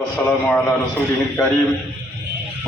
আসসালামু আলা রাসূলিল কারীম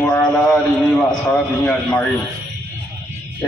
ওয়া আলা আলিহি ওয়া আসহাবিহি আজমাইন।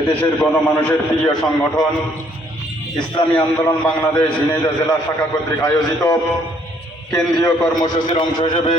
এদেশের গণমানুষের প্রিয় সংগঠন ইসলামী আন্দোলন বাংলাদেশ ঝিনাইদহ জেলা শাখা কর্তৃক আয়োজিত কেন্দ্রীয় কর্মসূচির অংশ হিসেবে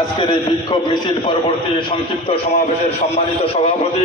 আজকের এই বিক্ষোভ মিছিল পরবর্তী সংক্ষিপ্ত সমাবেশের সম্মানিত সভাপতি,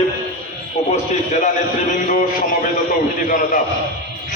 উপস্থিত জেলা নেতৃবৃন্দ, সমবেত তৌহিদি জনতা,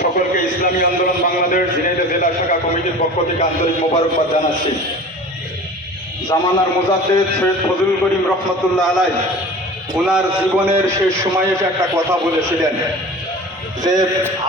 সকলকে ইসলামী আন্দোলন বাংলাদেশ ঝিনাইদহ জেলা শাখা কমিটির পক্ষ থেকে আন্তরিক মোবারকবাদ জানাচ্ছি। জামানার মুজাদ্দেদ সৈয়দ ফজলুল করিম রহমতুল্লাহ আলাই ওনার জীবনের শেষ সময়ে এসে একটা কথা বলেছিলেন যে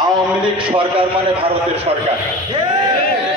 আওয়ামী লীগ সরকার মানে ভারতের সরকার।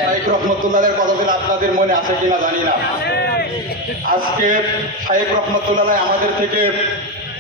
শাইখ রহমতুল্লাহের কথা ছিল, আপনাদের মনে আছে কিনা জানি না। আজকে শাইখ রহমতুল্লাহ আমাদের থেকে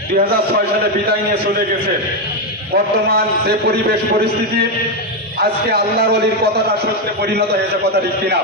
2006 সালে বিদায় নিয়ে চলে গেছে। বর্তমান যে পরিবেশ পরিস্থিতি, আজকে আল্লাহর ওলির কথাটা সত্যে পরিণত হয়েছে, কথা ঠিক কিনা?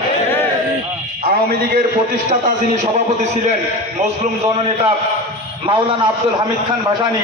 আওয়ামী লীগের প্রতিষ্ঠাতা যিনি সভাপতি ছিলেন মজলুম জননেতা মাওলানা আব্দুল হামিদ খান ভাসানী,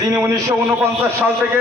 যিনি 1949 সাল থেকে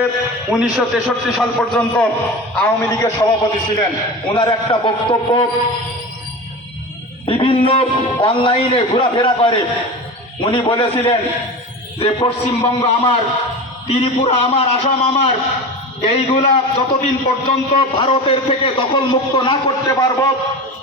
1963 সাল পর্যন্ত আওয়ামী লীগের সভাপতি ছিলেন, ওনার একটা বক্তব্য বিভিন্ন অনলাইনে ঘোরাফেরা করে। উনি বলেছিলেন যে পশ্চিমবঙ্গ আমার, ত্রিপুরা আমার, আসাম আমার, এইগুলা যতদিন পর্যন্ত ভারতের থেকে দখল মুক্ত না করতে পারবো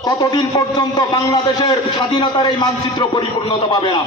ততদিন পর্যন্ত বাংলাদেশের স্বাধীনতার এই মানচিত্র পরিপূর্ণতা পাবে না।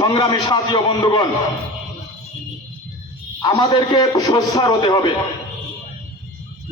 সংগ্রামী সাথী ও বন্ধুগণ, আমাদেরকে সোচ্চার হতে হবে।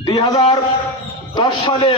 2010 সালে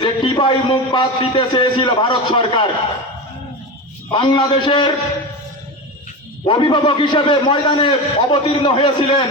যে টিপাই মুখ বাদ দিতে চেয়েছিল ভারত সরকার, বাংলাদেশের অভিভাবক হিসেবে ময়দানে অবতীর্ণ হয়েছিলেন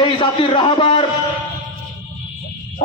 এই জাতির রাহবার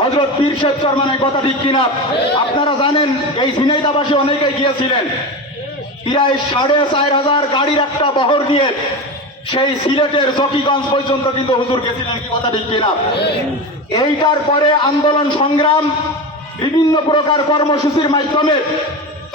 হযরত পীর শেখ চরমানের, কথা ঠিক কিনা? আপনারা জানেন এই ঝিনাইদহবাসী অনেকেই গিয়েছিলেন। প্রায় 4500 গাড়ির একটা বহর নিয়ে সেই সিলেটের জকিগঞ্জ পর্যন্ত কিন্তু হুজুর গেছিলেন, কি কথা ঠিক কিনা? এইটার পরে আন্দোলন সংগ্রাম, বিভিন্ন প্রকার কর্মসূচির মাধ্যমে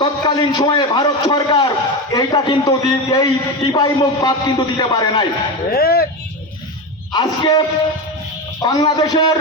তৎকালীন সময়ে ভারত সরকার এইটা কিন্তু এই টিপাই মুখ বাদ কিন্তু দিতে পারে নাই। আজকে বাংলাদেশের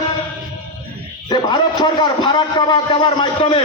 যে ভারত সরকার ফারাক্কা বাঁধ দেওয়ার মাধ্যমে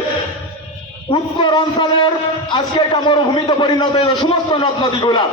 উত্তর অঞ্চলের আজকে এটা মরুভূমিতে পরিণত হয়েছে সমস্ত নদ নদীগুলা।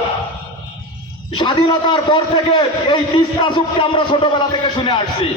স্বাধীনতার পর থেকে এই তিস্তা চুক্তি আমরা ছোটবেলা থেকে শুনে আসছি।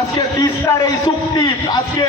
আজকে তিস্তার এই চুক্তি আজকে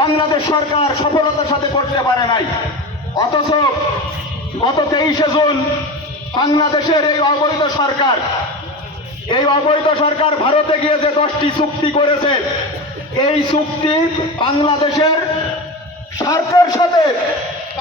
বাংলাদেশ সরকার সফলতার সাথে করতে পারে নাই। অথচ গত 23শে জুন বাংলাদেশের এই অবৈধ সরকার ভারতে গিয়ে যে 10টি চুক্তি করেছে, এই চুক্তি বাংলাদেশের স্বার্থের সাথে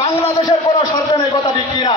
বাংলাদেশের কোনো স্বার্থ নেই, কথা ঠিক কিনা?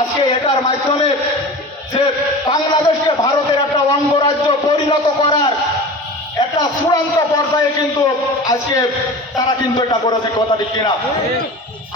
আজকে এটার মাধ্যমে যে বাংলাদেশকে ভারতের একটা অঙ্গরাজ্য পরিণত করার একটা চূড়ান্ত পর্যায়ে কিন্তু আজকে তারা কিন্তু এটা করেছে, কথা ঠিক কিনা?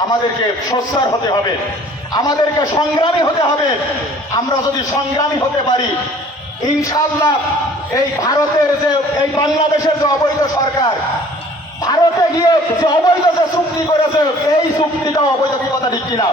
আমাদেরকে সোচ্চার হতে হবে, আমাদেরকে সংগ্রামী হতে হবে। আমরা যদি সংগ্রামী হতে পারি, ইনশাআল্লাহ এই ভারতের যে এই বাংলাদেশের যে অবৈধ সরকার ভারতে গিয়ে যে অবৈধ যে চুক্তি করেছে, এই চুক্তিটা অবৈধ, কি কথা ঠিক কিনা?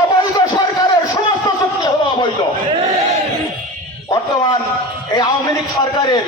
অবৈধ সরকারের সমস্ত চুক্তি হলো অবৈধ। বর্তমান এই আওয়ামী লীগ সরকারের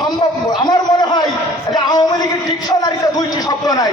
সম্ভব, আমার মনে হয় যে আওয়ামী লীগের ডিকশনারিতে 2টি শব্দ নাই,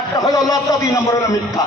একটা হলো লজ্জা, 2 নম্বর হলো মিথ্যা।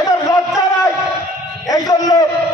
এদের লজ্জা নাই, এই জন্য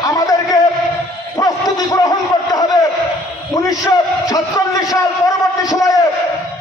আমাদেরকে প্রস্তুতি গ্রহণ করতে হবে। 1947 সাল পরবর্তী সময়ে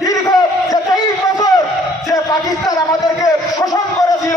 দীর্ঘ 23 বছর যে পাকিস্তান আমাদেরকে শোষণ করেছিল,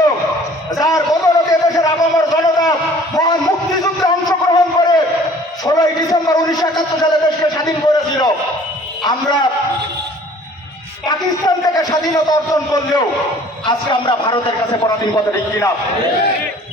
যার বদৌলতে দেশের আপামর জনতা মহান মুক্তিযুদ্ধে অংশগ্রহণ করে 16ই ডিসেম্বর 1971 সালে দেশকে স্বাধীন করেছিল। আমরা পাকিস্তান থেকে স্বাধীনতা অর্জন করলেও আজকে আমরা ভারতের কাছে পরাধীন, কথা ঠিক কিনা?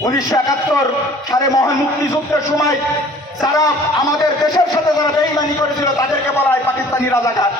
1971 সালে মহান মুক্তিযুদ্ধের সময় যারা আমাদের দেশের সাথে যারা বেঈমানি করেছিল তাদেরকে বলা হয় পাকিস্তানি রাজাকার।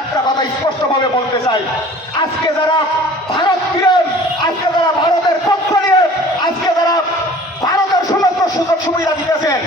একটা কথা স্পষ্টভাবে বলতে চাই, আজকে যারা ভারত প্রেম, আজকে যারা ভারতের পক্ষ নিয়ে আজকে যারা ভারতের সমস্ত সুযোগ সুবিধা দিতেছেন,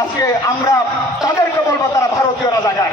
আজকে আমরা তাদেরকে বলবো তারা ভারতীয় রাজাকার।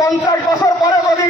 50 বছর পরে যদি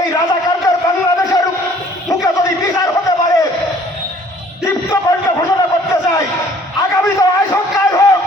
এই রাজাকারদের বাংলাদেশের মুখে যদি বিচার হতে পারে, দীপ্ত কণ্ঠে ঘোষণা করতে চাই, আগামী তো আইসকার হোক,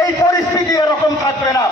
এই পরিস্থিতি এরকম থাকবে না।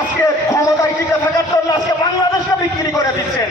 আজকে ক্ষমতায় টিকে থাকার জন্য আজকে বাংলাদেশকে বিক্রি করে দিচ্ছেন।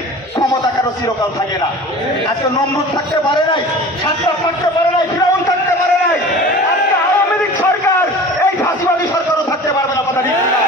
চিরকাল থাকে না। আজকে নমরুদ থাকতে পারে নাই, সাদ্দাত থাকতে পারে নাই, ফিরাউন থাকতে পারে নাই, আজকে আওয়ামী লীগ সরকার, এই ফাঁসিবাদী সরকারও থাকতে পারবে না, কথা ঠিক না?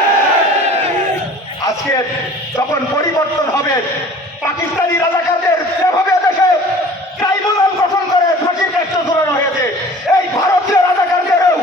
আজকে যখন পরিবর্তন হবে, পাকিস্তানি রাজাকারদের যেভাবে দেশে ট্রাইব্যুনাল গঠন করে ফাঁসির কাষ্ঠ ঝুলানো হয়েছে, এই ভারতীয় রাজাকারদেরও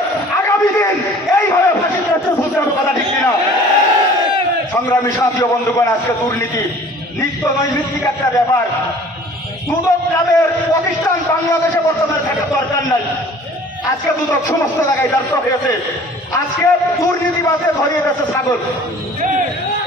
আগামী দিন এইভাবে ফাঁসির কাষ্ঠ ঝুলতে হবে, কথা ঠিক কিনা? সংগ্রামী সাথী ও বন্ধুগণ, আজকে দুর্নীতি নিত্য নৈমিত্তিক একটা ব্যাপার। দুদক নামের প্রতিষ্ঠান বাংলাদেশে বর্তমানে থাকার দরকার নাই। আজকে দুদক সমস্ত জায়গায় ব্যর্থ হয়েছে। আজকে দুর্নীতিবাদে ধরিয়ে গেছে ছাগল।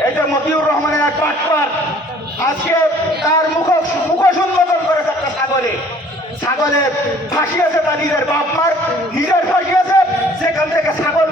এই যে মতিউর রহমানের এক পাটপার, আজকে তার মুখোশ উন্মোচন করেছে একটা ছাগলে ফাঁসিয়েছে তার নিজের বাপ মার, নিজের ফাঁসিয়েছে, সেখান থেকে ছাগল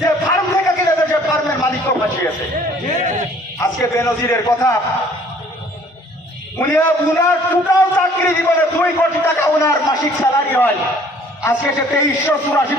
যে ফার্ম থেকে কিনেছে সে ফার্মের মালিকও ফাঁসিয়েছে। আজকে বেনজিরের কথা, উনার টোটাল চাকরি জীবনে 2 কোটি টাকা উনার মাসিক স্যালারি হয়। আজকে সে 2384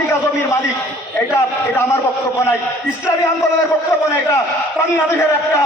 বিঘা জমির মালিক। এটা আমার বক্তব্য নাই, ইসলামী আন্দোলনের বক্তব্য নাই, এটা বাংলাদেশের একটা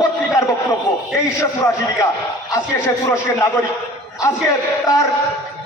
পত্রিকার বক্তব্য। 2384 বিঘা। আজকে সে তুরস্কের নাগরিক। আজকে তার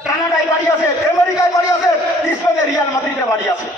কানাডায় বাড়ি আছে, আমেরিকায় বাড়ি আছে, স্পেনের রিয়াল মাদ্রিদে বাড়ি আছে।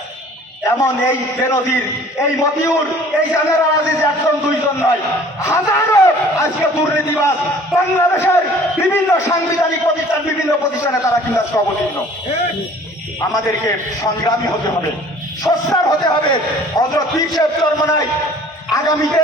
এমন এই বেনজির, এই মতিউর, এই জেনারেল আজিজ একজন দুইজন নয়, হাজারো আজকে দুর্নীতিবাজ বাংলাদেশের বিভিন্ন সাংবিধানিক প্রতিষ্ঠান, বিভিন্ন প্রতিষ্ঠানে তারা কিন্তু আজকে অবতীর্ণ। আমাদেরকে সংগ্রামী হতে হবে, সোচ্চার হতে হবে। হযরত পীর সাহেব চরমনাই আগামীতে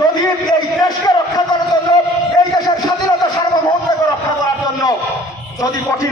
যদি এই দেশকে রক্ষা করার জন্য, এই দেশের স্বাধীনতা সার্বভৌমত্বকে রক্ষা করার জন্য যদি কঠিন